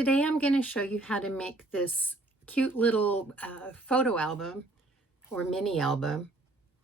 Today I'm going to show you how to make this cute little photo album or mini album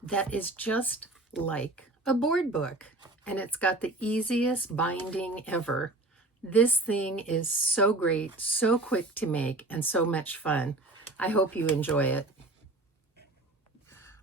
that is just like a board book, and it's got the easiest binding ever. This thing is so great, so quick to make, and so much fun. I hope you enjoy it.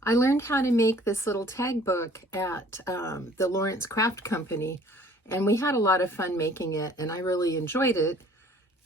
I learned how to make this little tag book at the Lawrence Craft Company, and we had a lot of fun making it, and I really enjoyed it.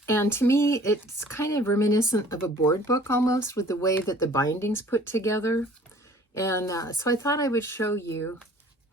And to me, it's kind of reminiscent of a board book almost, with the way that the binding's put together. And so I thought I would show you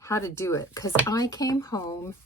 how to do it, because I came home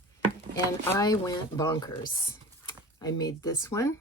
and I went bonkers. I made this one.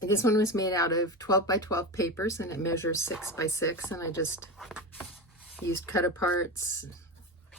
And this one was made out of 12 by 12 papers, and it measures 6 by 6, and I just used cut aparts.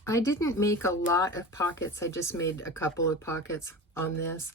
I didn't make a lot of pockets. I just made a couple of pockets on this.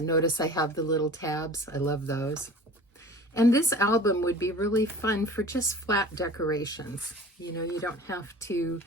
Notice I have the little tabs. I love those. And this album would be really fun for just flat decorations. You know, you don't have to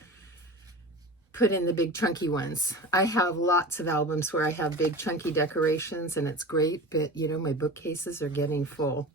put in the big chunky ones. I have lots of albums where I have big chunky decorations, and it's great, but you know, my bookcases are getting full.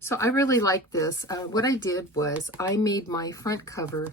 So I really like this. What I did was I made my front cover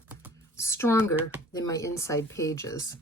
stronger than my inside pages.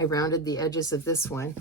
I rounded the edges of this one.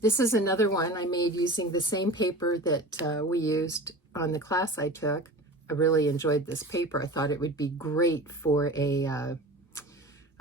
This is another one I made using the same paper that we used on the class I took. I really enjoyed this paper. I thought it would be great for a,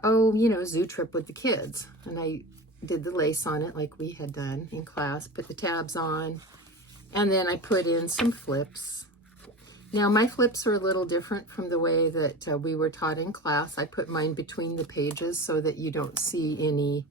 zoo trip with the kids. And I did the lace on it like we had done in class, put the tabs on, and then I put in some flips. Now, my flips are a little different from the way that we were taught in class. I put mine between the pages so that you don't see any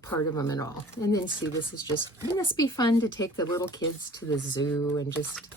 part of them at all. And then see, this is just, wouldn't this be fun to take the little kids to the zoo and just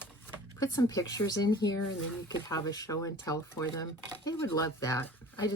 put some pictures in here, and then you could have a show and tell for them. They would love that. I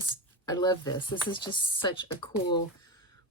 love this. This is just such a cool,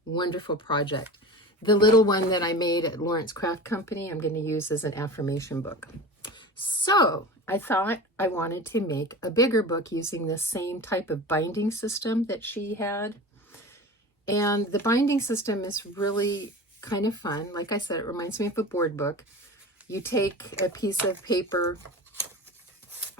wonderful project. The little one that I made at Lawrence Craft Company, I'm going to use as an affirmation book. So I thought I wanted to make a bigger book using the same type of binding system that she had. And the binding system is really kind of fun. Like I said, it reminds me of a board book. You take a piece of paper.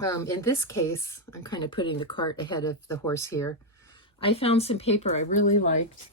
In this case, I'm kind of putting the cart ahead of the horse here. I found some paper I really liked,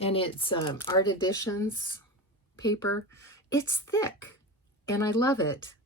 and it's Art Editions paper. It's thick, and I love it.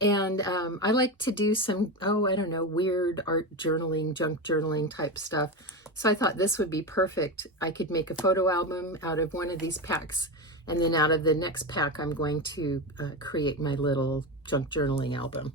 And I like to do some, weird art journaling, junk journaling type stuff. So I thought this would be perfect. I could make a photo album out of one of these packs, and then out of the next pack, I'm going to create my little junk journaling album.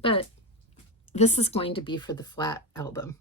But this is going to be for the flat album.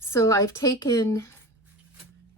So I've taken,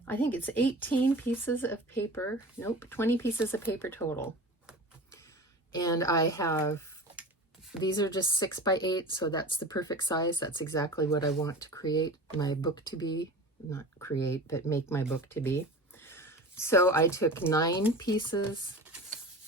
I think it's 18 pieces of paper. Nope, 20 pieces of paper total. And I have, these are just 6 by 8, so that's the perfect size. That's exactly what I want to create my book to be. Not create, but make my book to be. So I took 9 pieces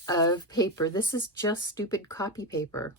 of paper. This is just stupid copy paper.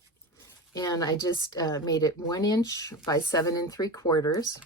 And I just made it 1 inch by 7 3/4.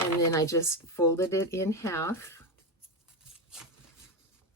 And then I just folded it in half.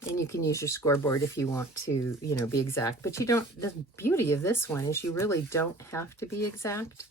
And you can use your scoreboard if you want to, be exact. But you don't, the beauty of this one is you really don't have to be exact.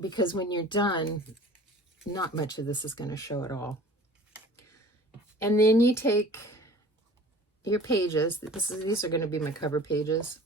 Because when you're done, not much of this is going to show at all. And then you take your pages. These are going to be my cover pages.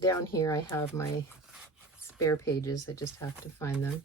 Down here I have my spare pages. I just have to find them.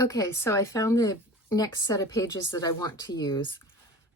Okay, so I found the next set of pages that I want to use,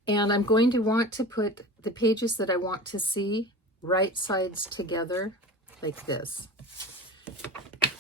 and I'm going to want to put the pages that I want to see right sides together like this.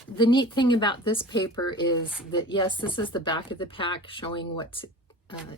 The neat thing about this paper is that, yes, this is the back of the pack showing what's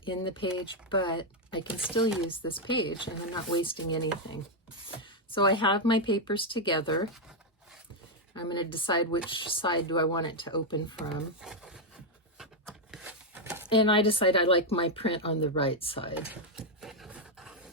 in the page, but I can still use this page and I'm not wasting anything. So I have my papers together. I'm going to decide which side do I want it to open from. And I decide I like my print on the right side.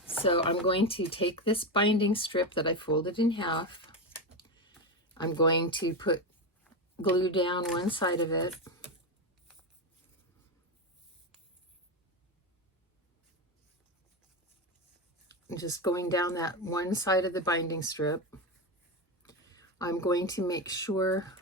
So I'm going to take this binding strip that I folded in half. I'm going to put glue down one side of it. just going down that one side of the binding strip. I'm going to make sure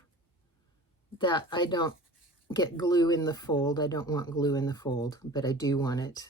that I don't get glue in the fold. I don't want glue in the fold, but I do want it,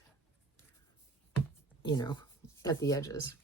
you know, at the edges.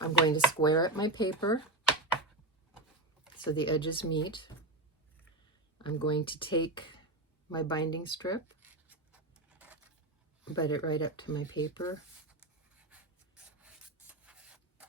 I'm going to square up my paper so the edges meet. I'm going to take my binding strip, butt it right up to my paper,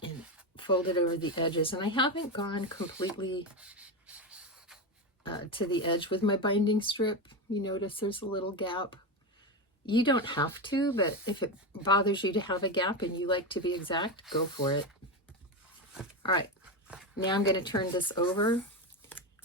and fold it over the edges. And I haven't gone completely to the edge with my binding strip. You notice there's a little gap. You don't have to, but if it bothers you to have a gap and you like to be exact, go for it. All right, now I'm going to turn this over.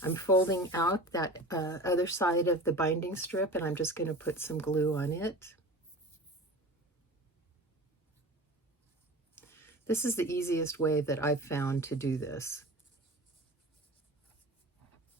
I'm folding out that other side of the binding strip, and I'm just going to put some glue on it. This is the easiest way that I've found to do this.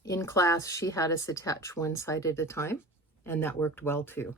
In class, she had us attach one side at a time, and that worked well too.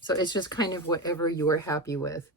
So it's just kind of whatever you're happy with,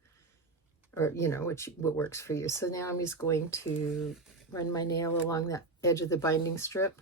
or, you know, what works for you. So now I'm just going to run my nail along that edge of the binding strip,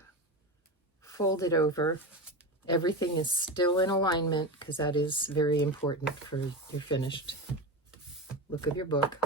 fold it over. Everything is still in alignment because that is very important for your finished look of your book.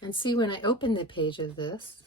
And see, when I open the page of this,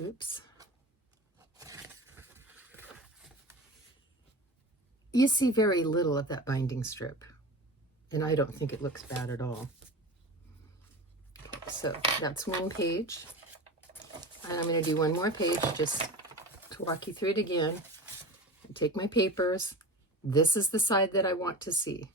oops, you see very little of that binding strip, and I don't think it looks bad at all. So that's one page, and I'm going to do one more page just to walk you through it again. Take my papers. This is the side that I want to see.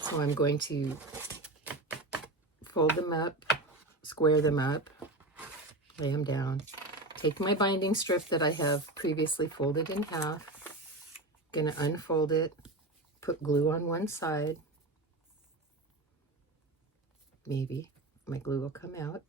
So I'm going to fold them up, square them up, lay them down. Take my binding strip that I have previously folded in half. Going to unfold it, put glue on one side. Maybe my glue will come out.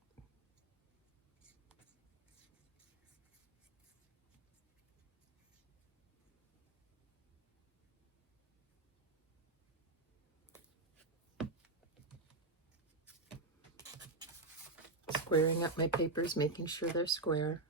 Squaring up my papers, making sure they're square.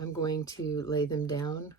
I'm going to lay them down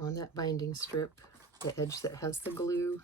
on that binding strip, the edge that has the glue.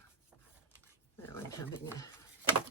Oh, I'm having a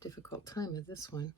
difficult time with this one.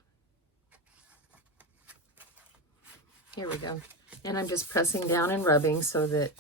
Here we go. And I'm just pressing down and rubbing so that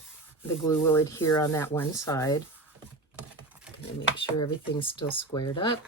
the glue will adhere on that one side. And make sure everything's still squared up.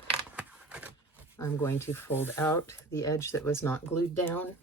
I'm going to fold out the edge that was not glued down.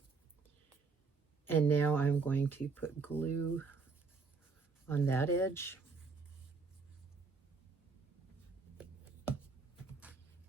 And now I'm going to put glue on that edge.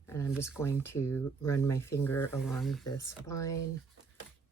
And I'm just going to run my finger along this spine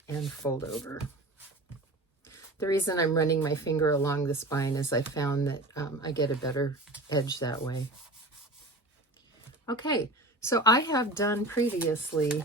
and fold over. The reason I'm running my finger along the spine is I found that I get a better edge that way. Okay, so I have done previously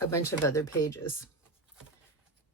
a bunch of other pages.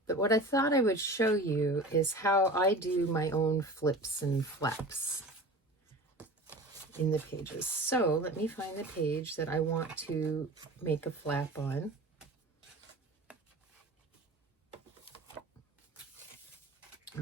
But what I thought I would show you is how I do my own flips and flaps in the pages. So let me find the page that I want to make a flap on.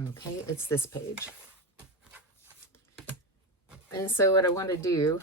Okay, it's this page. And so what I want to do,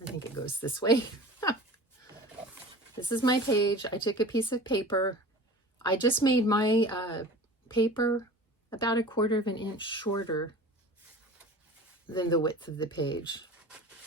I think it goes this way. This is my page. I took a piece of paper. I just made my paper about 1/4 of an inch shorter than the width of the page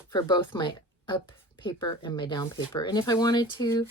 for both my up paper and my down paper. And if I wanted to,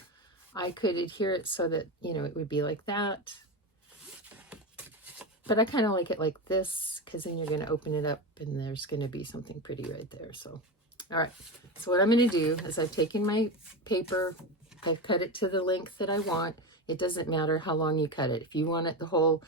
I could adhere it so that, you know, it would be like that. But I kind of like it like this, because then you're going to open it up and there's going to be something pretty right there. So, all right. So what I'm going to do is I've taken my paper, I've cut it to the length that I want. It doesn't matter how long you cut it. If you want it the whole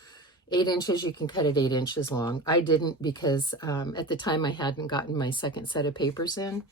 8 inches, you can cut it 8 inches long. I didn't because at the time I hadn't gotten my second set of papers in,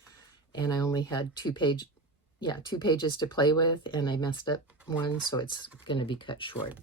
and I only had 2 pages to play with, and I messed up one, so it's going to be cut short.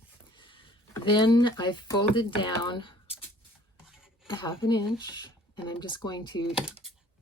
Then I folded down 1/2 inch, and I'm just going to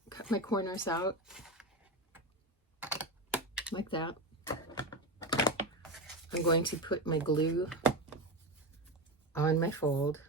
cut my corners out. like that. I'm going to put my glue on my fold.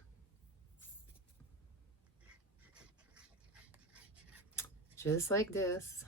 Just like this.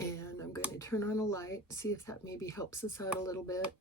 And I'm going to turn on a light, see if that maybe helps us out a little bit.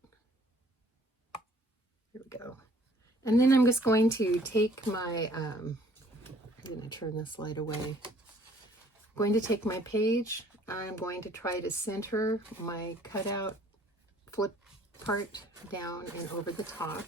Here we go. And then I'm just going to take my, I'm going to turn this light away. I'm going to take my page. I'm going to try to center my cutout flip part down and over the top.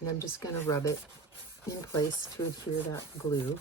And I'm just going to rub it in place to adhere that glue.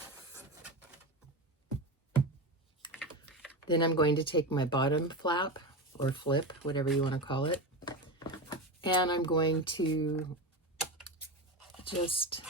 Then I'm going to take my bottom flap or flip, whatever you want to call it, and I'm going to just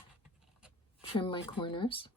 trim my corners.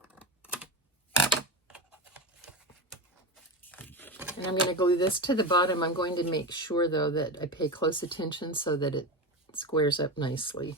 And I'm going to glue this to the bottom. I'm going to make sure, though, that I pay close attention so that it squares up nicely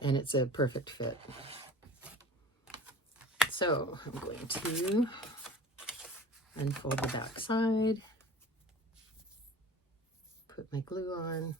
and it's a perfect fit. So I'm going to unfold the back side, put my glue on,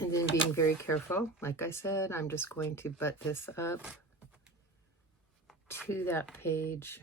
and then being very careful, like I said, I'm just going to butt this up to that page,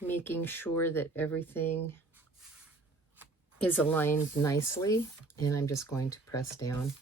making sure that everything is aligned nicely, and I'm just going to press down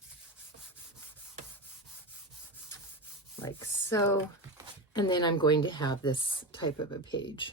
like so. And then I'm going to have this type of a page,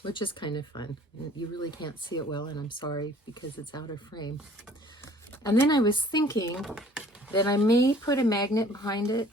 which is kind of fun. And you really can't see it well, and I'm sorry because it's out of frame. And then I was thinking that I may put a magnet behind it,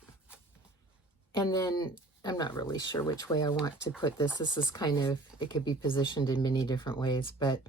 and then I'm not really sure which way I want to put this. This is kind of, it could be positioned in many different ways, but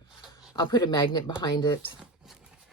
I'll put a magnet behind it,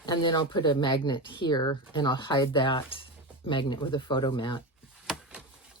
and then I'll put a magnet here, and I'll hide that magnet with a photo mat.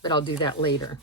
But I'll do that later,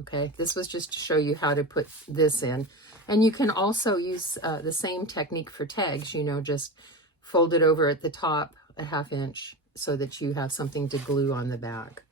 okay? This was just to show you how to put this in. And you can also use the same technique for tags, you know, just fold it over at the top a 1/2 inch so that you have something to glue on the back.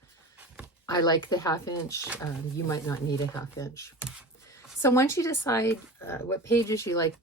I like the 1/2 inch. You might not need a 1/2 inch. So once you decide what pages you like,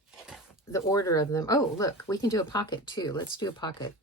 the order of them. Oh, look, we can do a pocket too. Let's do a pocket.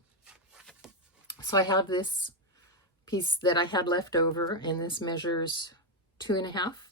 So I have this piece that I had left over, and this measures 2.5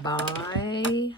by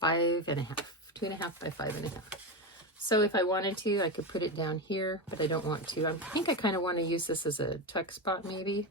5.5. 2.5 by 5.5. So if I wanted to, I could put it down here, but I don't want to. I think I kind of want to use this as a tuck spot maybe.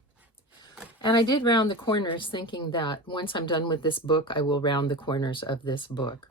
And I did round the corners, thinking that once I'm done with this book, I will round the corners of this book.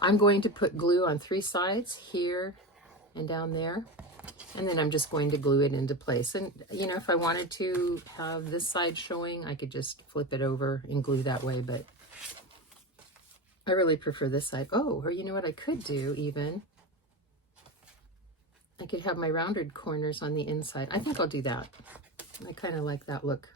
I'm going to put glue on 3 sides, here and down there. And then I'm just going to glue it into place. And, you know, if I wanted to have this side showing, I could just flip it over and glue that way. But I really prefer this side. Oh, or you know what I could do even? I could have my rounded corners on the inside. I think I'll do that. I kind of like that look.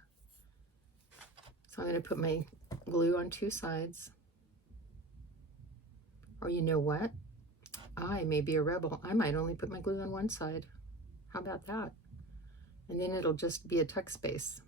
So I'm going to put my glue on 2 sides. Or you know what? I may be a rebel. I might only put my glue on 1 side. How about that? And then it'll just be a tuck space.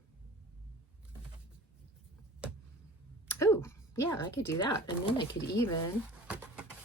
Oh, yeah, I could do that. And then I could even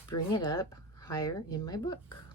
bring it up higher in my book.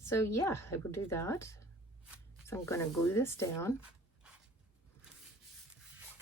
So yeah, I will do that. So I'm going to glue this down,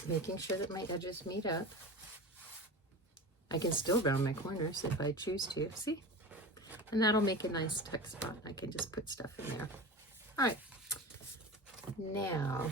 making sure that my edges meet up. I can still round my corners if I choose to, see? And that'll make a nice tuck spot. I can just put stuff in there. All right. Now,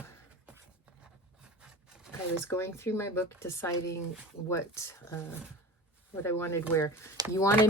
I was going through my book deciding what I wanted where. You want to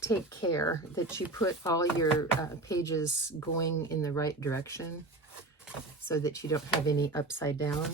take care that you put all your pages going in the right direction so that you don't have any upside down.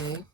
Okay.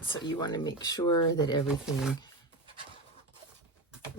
So you want to make sure that everything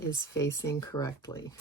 is facing correctly.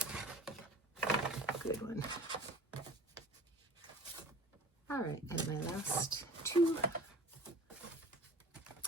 Good one. All right, and my last two.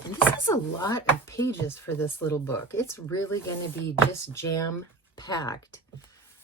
And this is a lot of pages for this little book. It's really going to be just jam-packed.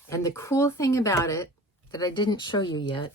And the cool thing about it that I didn't show you yet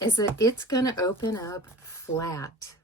is that it's going to open up flat.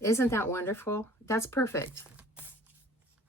Isn't that wonderful? That's perfect.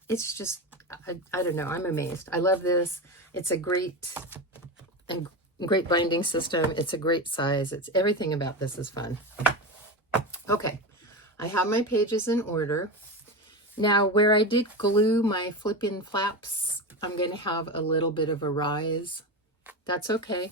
It's just, I don't know, I'm amazed. I love this. It's a great binding system. It's a great size. It's everything about this is fun. Okay, I have my pages in order. Now, where I did glue my flip-in flaps, I'm going to have a little bit of a rise. That's okay.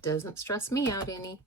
Doesn't stress me out any.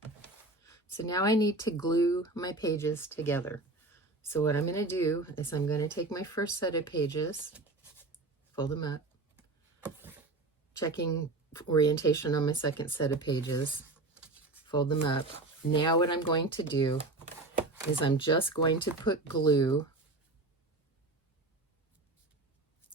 So now I need to glue my pages together. So what I'm going to do is I'm going to take my first set of pages, fold them up, checking orientation on my second set of pages, fold them up. Now what I'm going to do is I'm just going to put glue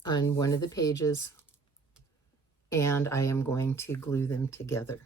on one of the pages, and I am going to glue them together.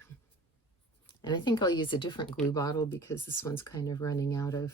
And I think I'll use a different glue bottle because this one's kind of running out of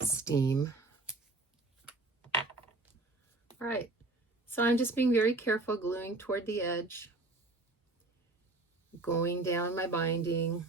steam. All right, so I'm just being very careful, gluing toward the edge, going down my binding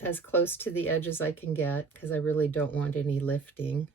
as close to the edge as I can get because I really don't want any lifting.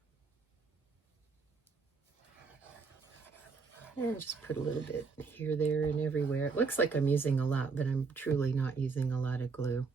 And just put a little bit here, there, and everywhere. It looks like I'm using a lot, but I'm truly not using a lot of glue.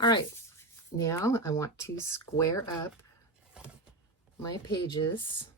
All right, now I want to square up my pages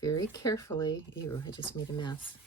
very carefully. Ew, I just made a mess.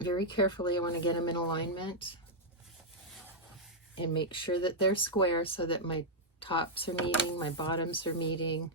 Very carefully, I want to get them in alignment and make sure that they're square so that my tops are meeting, my bottoms are meeting,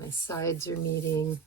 my sides are meeting,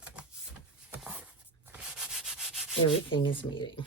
everything is meeting.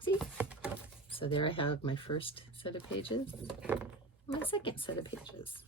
See? So there I have my first set of pages, my second set of pages.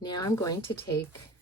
Now I'm going to take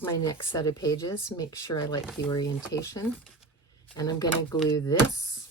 my next set of pages, make sure I like the orientation, and I'm going to glue this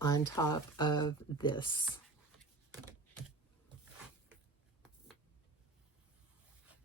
on top of this.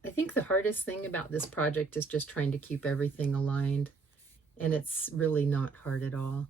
I think the hardest thing about this project is just trying to keep everything aligned, and it's really not hard at all.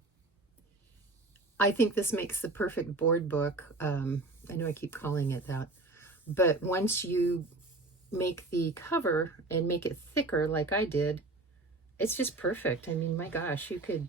I think this makes the perfect board book. I know I keep calling it that, but once you make the cover and make it thicker like I did, it's just perfect. I mean, my gosh, you could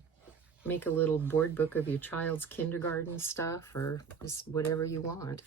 make a little board book of your child's kindergarten stuff or just whatever you want.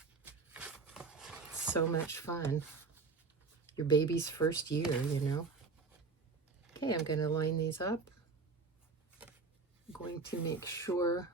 So much fun. Your baby's first year, you know. Okay, I'm going to line these up. I'm going to make sure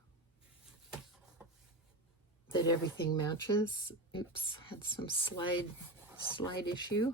that everything matches. Oops, had some slide issue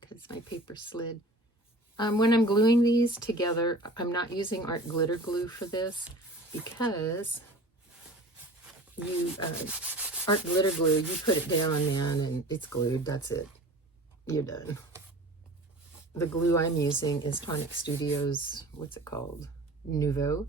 because my paper slid. When I'm gluing these together, I'm not using art glitter glue for this because art glitter glue, you put it down, man, and it's glued. That's it. You're done. The glue I'm using is Tonic Studios, what's it called? Nouveau.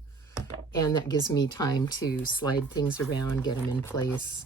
And that gives me time to slide things around, get them in place,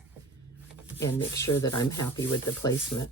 and make sure that I'm happy with the placement.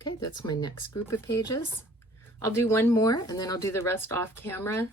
Okay, that's my next group of pages. I'll do one more and then I'll do the rest off camera,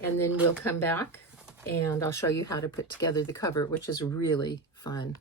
and then we'll come back and I'll show you how to put together the cover, which is really fun.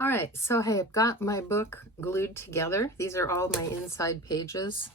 All right, so I have got my book glued together. These are all my inside pages,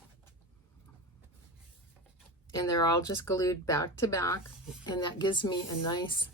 and they're all just glued back to back, and that gives me a nice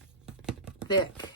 thick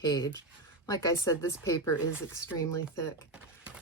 page. Like I said, this paper is extremely thick.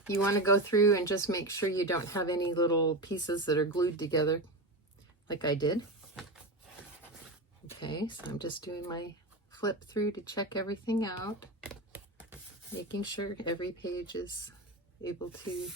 You want to go through and just make sure you don't have any little pieces that are glued together like I did. Okay, so I'm just doing my flip through to check everything out, making sure every page is able to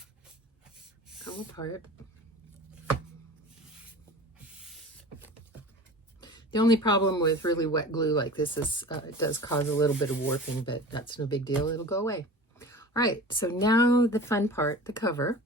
come apart. The only problem with really wet glue like this is it does cause a little bit of warping, but that's no big deal. It'll go away. All right, so now the fun part, the cover.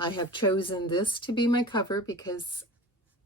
I have chosen this to be my cover because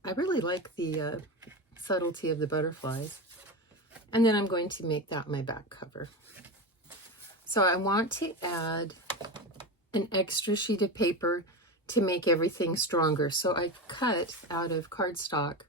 I really like the subtlety of the butterflies. And then I'm going to make that my back cover. So I want to add an extra sheet of paper to make everything stronger. So I cut out of cardstock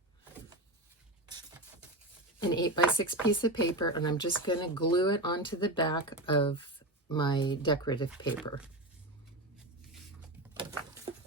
an 8x6 piece of paper, and I'm just going to glue it onto the back of my decorative paper.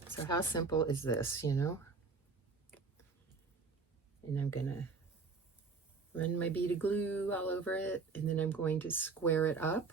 So how simple is this, you know? And I'm going to run my bead of glue all over it, and then I'm going to square it up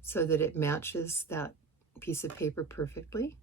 so that it matches that piece of paper perfectly.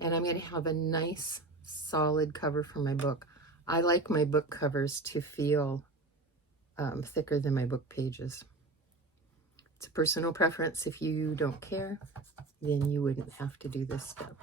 And I'm going to have a nice solid cover for my book. I like my book covers to feel thicker than my book pages. It's a personal preference. If you don't care, then you wouldn't have to do this step.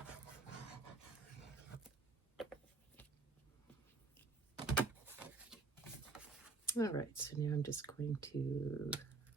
All right, so now I'm just going to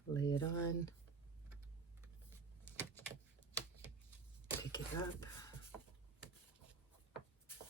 lay it on, pick it up,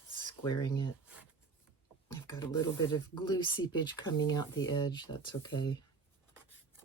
squaring it. I've got a little bit of glue seepage coming out the edge. That's okay.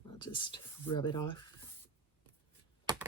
I'll just rub it off.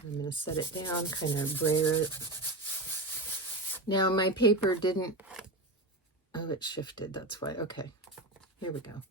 I'm going to set it down, kind of brayer it. Now my paper didn't, oh, it shifted. That's why. Okay, here we go.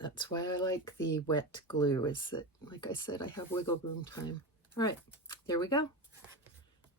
That's why I like the wet glue, is that, like I said, I have wiggle room time. All right, there we go.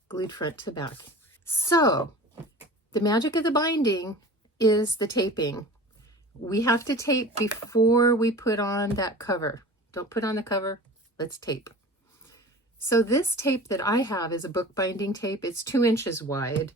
Glued front to back. So the magic of the binding is the taping. We have to tape before we put on that cover. Don't put on the cover, let's tape. So this tape that I have is a bookbinding tape. It's 2 inches wide.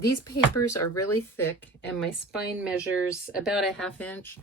These papers are really thick, and my spine measures about a 1/2 inch.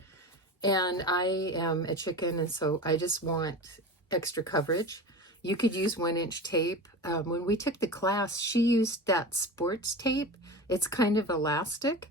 And I am a chicken, and so I just want extra coverage. You could use 1-inch tape. When we took the class, she used that sports tape. It's kind of elastic,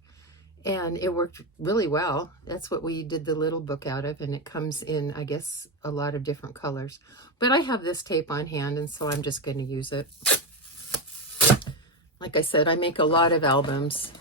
and it worked really well. That's what we did the little book out of, and it comes in, I guess, a lot of different colors. But I have this tape on hand, and so I'm just going to use it. Like I said, I make a lot of albums,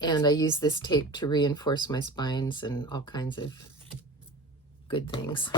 and I use this tape to reinforce my spines and all kinds of good things.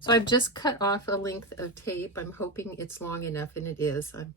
So I've just cut off a length of tape. I'm hoping it's long enough, and it is. I'm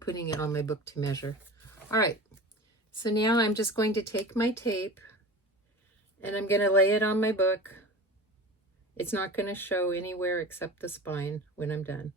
putting it on my book to measure. All right, so now I'm just going to take my tape, and I'm going to lay it on my book. It's not going to show anywhere except the spine when I'm done.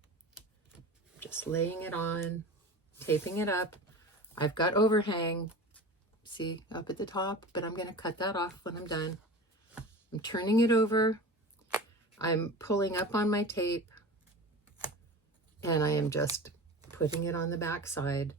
Just laying it on, taping it up. I've got overhang, see, up at the top, but I'm going to cut that off when I'm done. I'm turning it over. I'm pulling up on my tape, and I am just putting it on the back side.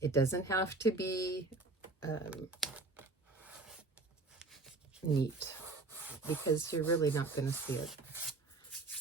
It doesn't have to be neat, because you're really not going to see it.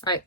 All right,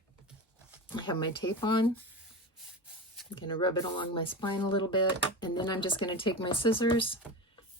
I have my tape on. I'm going to rub it along my spine a little bit, and then I'm just going to take my scissors,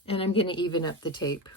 and I'm going to even up the tape.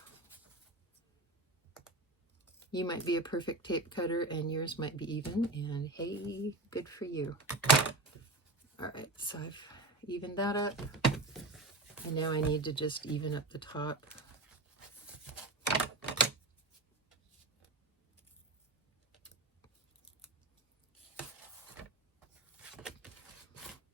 You might be a perfect tape cutter, and yours might be even, and hey, good for you. All right, so I've evened that up, and now I need to just even up the top.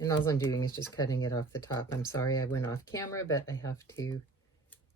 And all I'm doing is just cutting it off the top. I'm sorry I went off camera, but I have to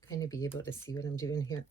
kind of be able to see what I'm doing here.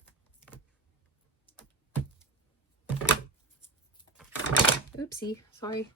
Oopsie, sorry.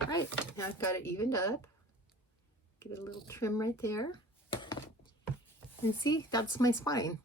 All right, now I've got it evened up. Give it a little trim right there. And see, that's my spine.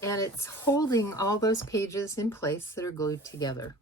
And it's holding all those pages in place that are glued together.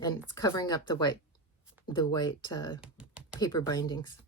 And it's covering up the white paper bindings.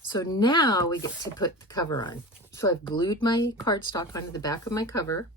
So now we get to put the cover on. So I've glued my cardstock onto the back of my cover,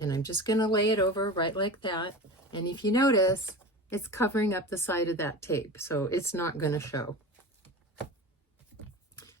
and I'm just going to lay it over right like that. And if you notice, it's covering up the side of that tape, so it's not going to show.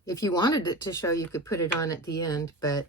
If you wanted it to show, you could put it on at the end, but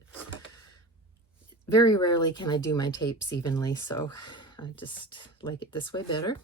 very rarely can I do my tapes evenly, so I just like it this way better.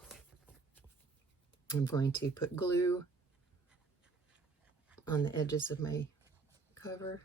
I'm going to put glue on the edges of my cover.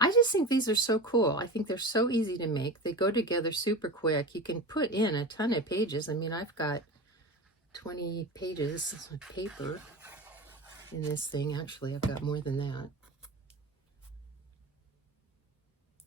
I just think these are so cool. I think they're so easy to make. They go together super quick. You can put in a ton of pages. I mean, I've got 20 pages of paper in this thing. Actually, I've got more than that.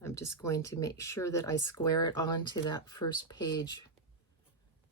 I'm just going to make sure that I square it onto that first page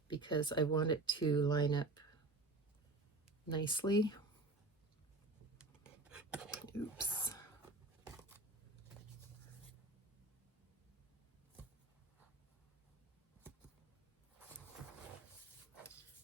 because I want it to line up nicely. Oops.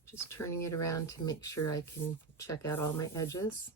Just turning it around to make sure I can check out all my edges.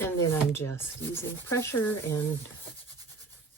And then I'm just using pressure and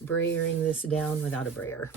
brayering this down without a brayer.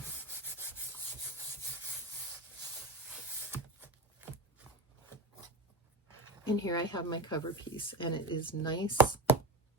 And here I have my cover piece, and it is nice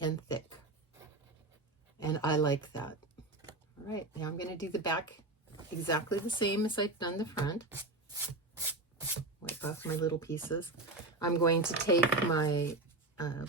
and thick. And I like that. All right, now I'm going to do the back exactly the same as I've done the front. Wipe off my little pieces. I'm going to take my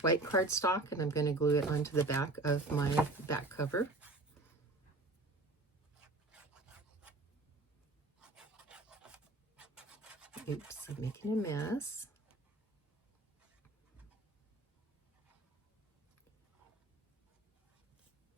white cardstock and I'm going to glue it onto the back of my back cover. Oops, I'm making a mess.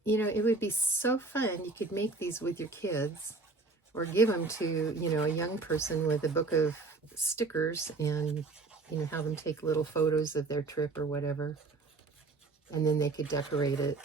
You know, it would be so fun. You could make these with your kids or give them to, you know, a young person with a book of stickers and, you know, have them take little photos of their trip or whatever. And then they could decorate it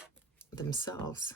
themselves.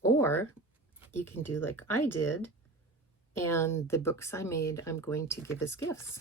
Or you can do like I did, and the books I made, I'm going to give as gifts.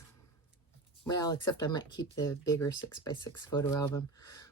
Well, except I might keep the bigger 6x6 photo album.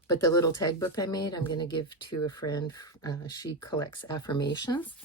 But the little tag book I made, I'm going to give to a friend. She collects affirmations.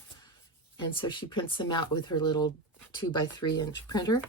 And so she prints them out with her little 2x3 inch printer.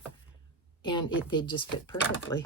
And they just fit perfectly.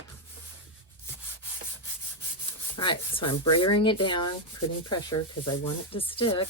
All right, so I'm brayering it down, putting pressure because I want it to stick.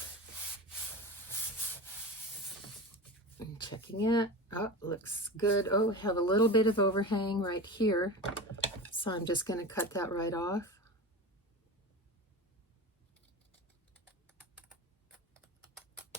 And checking it. Oh, looks good. Oh, I have a little bit of overhang right here. So I'm just going to cut that right off.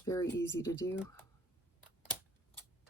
Very easy to do.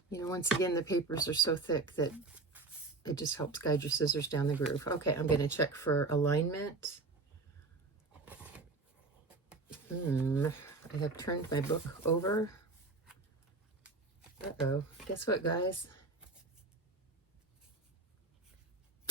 You know, once again, the papers are so thick that it just helps guide your scissors down the groove. Okay, I'm going to check for alignment. I have turned my book over. Uh-oh. Guess what, guys?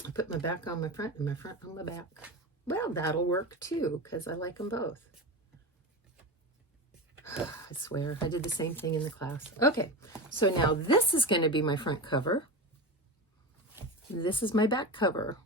I put my back on my front and my front on my back. Well, that'll work too, because I like them both. I swear, I did the same thing in the class. Okay, so now this is going to be my front cover. This is my back cover,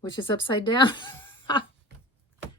which is upside down.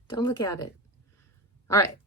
Don't look at it. All right,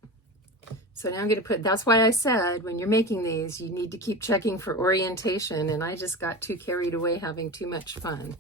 so now I'm going to put, that's why I said when you're making these, you need to keep checking for orientation, and I just got too carried away having too much fun.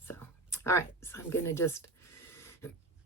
So, all right, so I'm going to just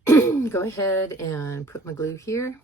go ahead and put my glue here.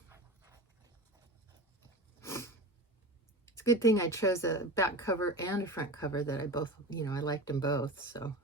It's a good thing I chose a back cover and a front cover that I both, you know, I liked them both, so.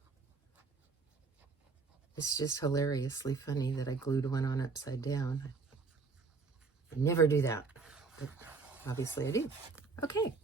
It's just hilariously funny that I glued one on upside down. I never do that, but obviously I do. Okay.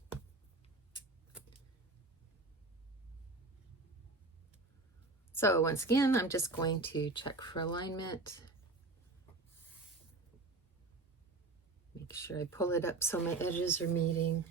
So once again, I'm just going to check for alignment. Make sure I pull it up so my edges are meeting.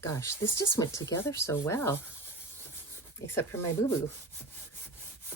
Gosh, this just went together so well, except for my boo-boo.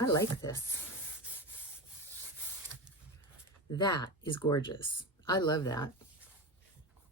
I like this. That is gorgeous. I love that.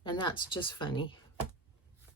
And that's just funny.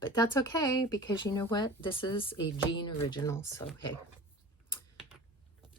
But that's okay, because you know what? This is a Jean original, so hey.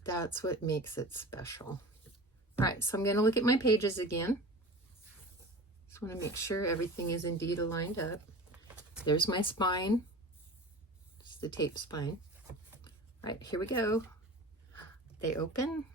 That's what makes it special. All right, so I'm going to look at my pages again. Just want to make sure everything is indeed aligned up. There's my spine. It's the tape spine. All right, here we go. They open.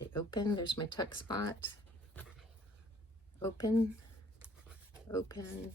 They open. There's my tuck spot. Open. Open.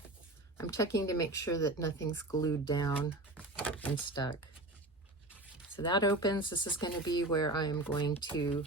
I'm checking to make sure that nothing's glued down and stuck. So that opens. This is going to be where I'm going to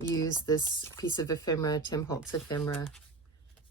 use this piece of ephemera, Tim Holtz ephemera,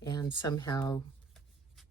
and somehow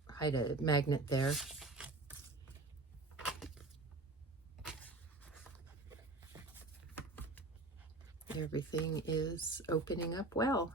hide a magnet there. Everything is opening up well.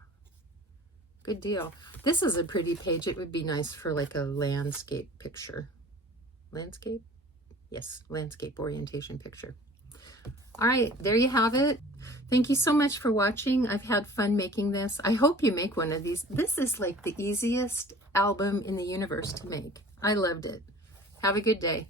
Good deal. This is a pretty page. It would be nice for like a landscape picture. Landscape? Yes, landscape orientation picture. All right, there you have it. Thank you so much for watching. I've had fun making this. I hope you make one of these. This is like the easiest album in the universe to make. I loved it. Have a good day.